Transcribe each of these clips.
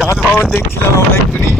চাঁদ ভবন দেখছিলাম আমরা এক্ষুনি।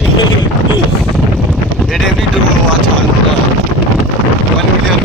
এটা এমনি ডুবো আচ্ছা 1 মিলিয়ন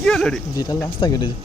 কি হলো রে? যেটা রাস্তা কেটেছে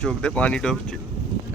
চোখ দিয়ে পানি ঢুকছে।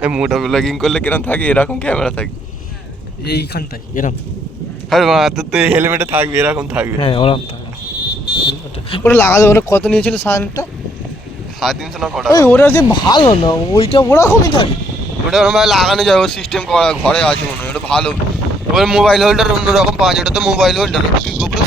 এই মোটা ব্লগিং করলে কিরম থাকে, এরকম ক্যামেরা থাকে এইখানটায় এরকম। আরে মা তোর তো হেলমেটে থাকবে, এরকম থাকবে। হ্যাঁ ওরকম ওটা লাগাতে ওটা কত নিয়েছিল সাড়ে 350 না কটা? ওই ওটা যে ভালো না, ওইটা ওরকমই থাকে। ওটা ওরকম লাগানো যায়, ওর সিস্টেম করা ঘরে আছে মনে হয়, ওটা ভালো। ওর মোবাইল হোল্ডার অন্যরকম পাওয়া যায়, ওটা তো মোবাইল হোল্ডার, ওটা কি গোপ্রো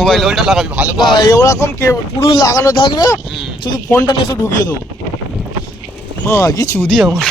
মোবাইল হোল্ডার লাগাবি ভালো পাওয়া যায়। ওরকম পুরো লাগানো থাকবে, শুধু ফোনটা নিয়ে এসে ঢুকিয়ে দেবো। কি চুদি আমার।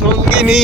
সঙ্গিনী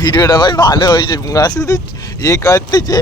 ভিডিওটা ভাই ভালো হয়েছে। শুধু এ করতেছে,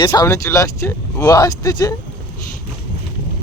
এ সামনে চলে আসছে, ও আসতেছে,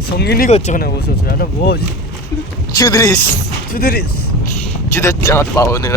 সঙ্গিনী করছে ওখানে বসে বসে, একটা বোঝ চুদরিস চুদিরিস। চুদের চাঁদ পাবো না।